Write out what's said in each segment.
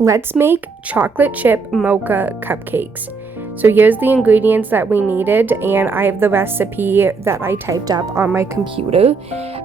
Let's make chocolate chip mocha cupcakes. So here's the ingredients that we needed, and I have the recipe that I typed up on my computer.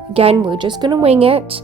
Again, we're just gonna wing it.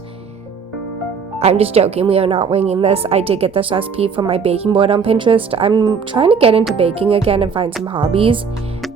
I'm just joking, we are not winging this. I did get this recipe from my baking board on Pinterest. I'm trying to get into baking again and find some hobbies,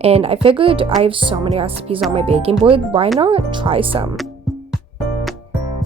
and I figured I have so many recipes on my baking board, why not try some?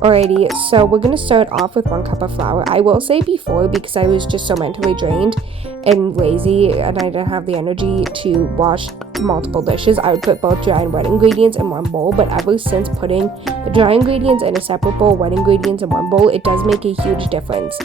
Alrighty, so we're gonna start off with 1 cup of flour. I will say before, because I was just so mentally drained and lazy and I didn't have the energy to wash multiple dishes, I would put both dry and wet ingredients in one bowl, but ever since putting the dry ingredients in a separate bowl, wet ingredients in one bowl, it does make a huge difference.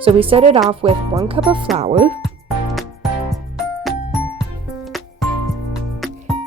So we started off with 1 cup of flour,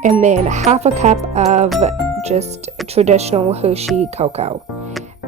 and then half a cup of just traditional Hershey cocoa.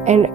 And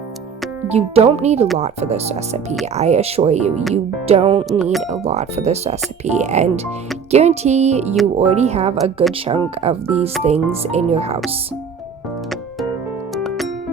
you don't need a lot for this recipe, I assure you. You don't need a lot for this recipe, and guarantee you already have a good chunk of these things in your house.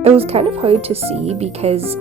It was kind of hard to see because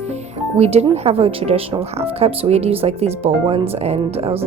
we didn't have a traditional half cup, so we had to use like these bowl ones, and it was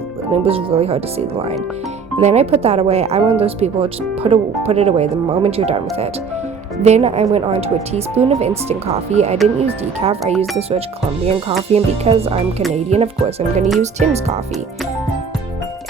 really hard to see the line. And then I put that away. I'm one of those people, just put it away the moment you're done with it. Then I went on to a teaspoon of instant coffee. I didn't use decaf, I used this rich Colombian coffee, and because I'm Canadian, of course, I'm going to use Tim's coffee.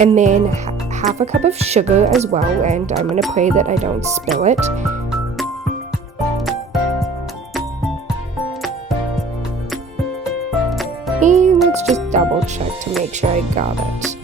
And then half a cup of sugar as well, and I'm going to pray that I don't spill it. And let's just double check to make sure I got it.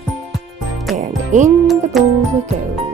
And in the bowl it goes.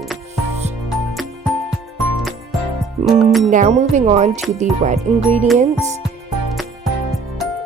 Now moving on to the wet ingredients.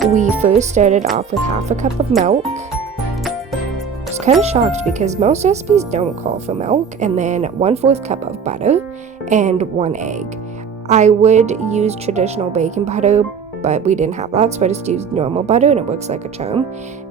We first started off with half a cup of milk. I was kind of shocked because most recipes don't call for milk. And then 1/4 cup of butter and 1 egg. I would use traditional baking butter, but we didn't have that, so I just used normal butter and it works like a charm.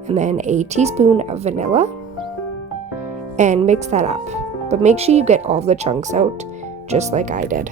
And then a teaspoon of vanilla. And mix that up. But make sure you get all the chunks out, just like I did.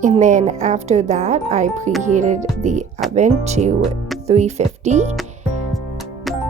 And then after that, I preheated the oven to 350.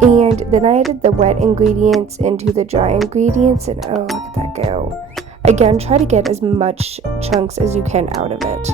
And then I added the wet ingredients into the dry ingredients, and oh, look at that go. Again, try to get as much chunks as you can out of it.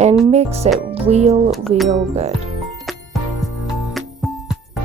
And mix it real good.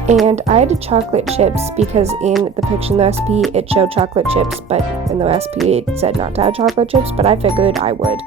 And I added chocolate chips because in the picture in the recipe it showed chocolate chips, but in the recipe it said not to add chocolate chips, but I figured I would.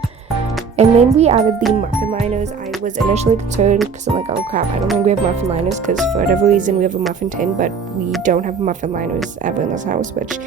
And then we added the muffin liners. I was initially concerned because I'm like, oh crap, I don't think we have muffin liners, because for whatever reason we have a muffin tin, but we don't have muffin liners ever in this house, which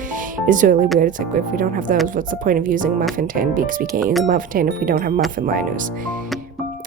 is really weird. It's like, if we don't have those, what's the point of using a muffin tin? Because we can't use a muffin tin if we don't have muffin liners.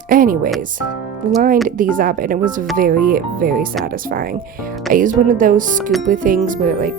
Anyways, lined these up, and it was very satisfying. I used one of those scooper things where it like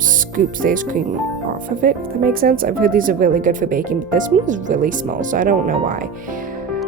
scoops the ice cream off of it, if that makes sense. I've heard these are really good for baking, but this one is really small, so I don't know why.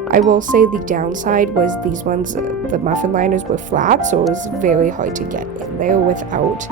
I will say the downside was these ones, the muffin liners were flat, so it was very hard to get in there without,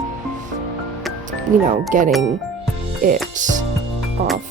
getting it off.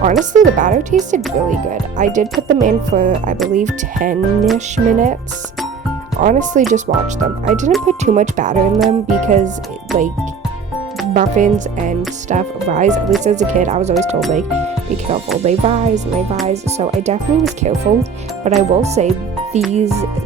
Honestly, the batter tasted really good. I did put them in for, I believe, 10-ish minutes. Honestly, just watch them. I didn't put too much batter in them because, muffins and stuff rise. At least as a kid, I was always told, be careful. They rise and they rise. So I definitely was careful. But I will say,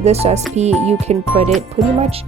this recipe, you can put it pretty much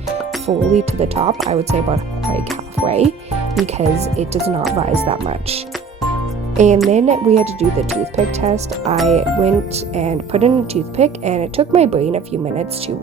fully to the top. I would say about halfway, because it does not rise that much. And then we had to do the toothpick test. I went and put in a toothpick, and it took my brain a few minutes to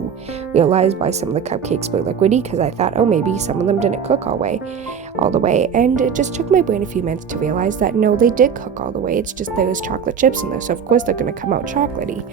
realize why some of the cupcakes were liquidy, because I thought, oh, maybe some of them didn't cook all the way. And it just took my brain a few minutes to realize that no, they did cook all the way. It's just there was chocolate chips in there, so of course they're going to come out chocolatey.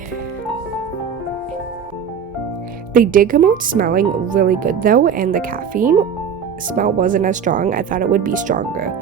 They did come out smelling really good though, and the caffeine smell wasn't as strong. I thought it would be stronger.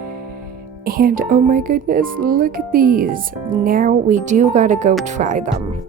And oh my goodness, look at these. Now we do gotta go try them.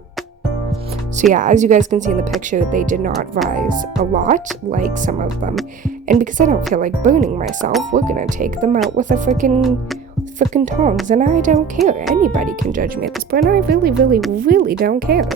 So yeah, as you guys can see in the picture, they did not rise a lot like some of them. And because I don't feel like burning myself, we're gonna take them out with a freaking tongs, and I don't care. Anybody can judge me at this point. I really, really, really don't care.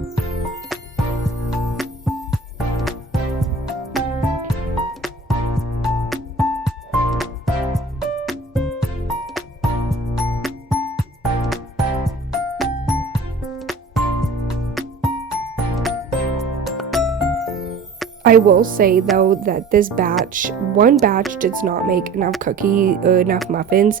I will say though that this one batch did not make enough enough muffins.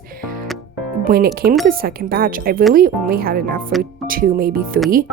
When it came to the second batch, I really only had enough for 2, maybe 3.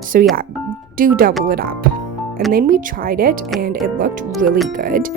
So yeah, do double it up. And then we tried it and it looked really good.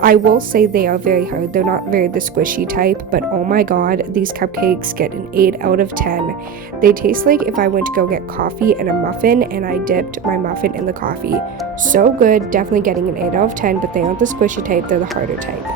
I will say they are very hard. They're not very the squishy type, but oh my god, these cupcakes get an 8 out of 10. They taste like if I went to go get coffee and a muffin and I dipped my muffin in the coffee. So good, definitely getting an 8 out of 10, but they aren't the squishy type, they're the harder type.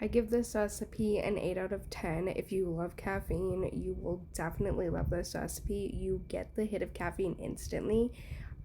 I give this recipe an 8 out of 10. If you love caffeine, you will definitely love this recipe. You get the hit of caffeine instantly.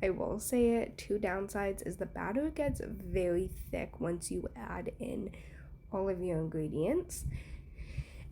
I will say it, 2 downsides is the batter gets very thick once you add in all of your ingredients.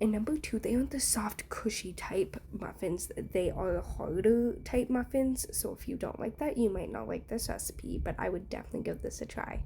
And number 2, they aren't the soft, cushy type muffins. They are harder type muffins. So if you don't like that, you might not like this recipe, but I would definitely give this a try.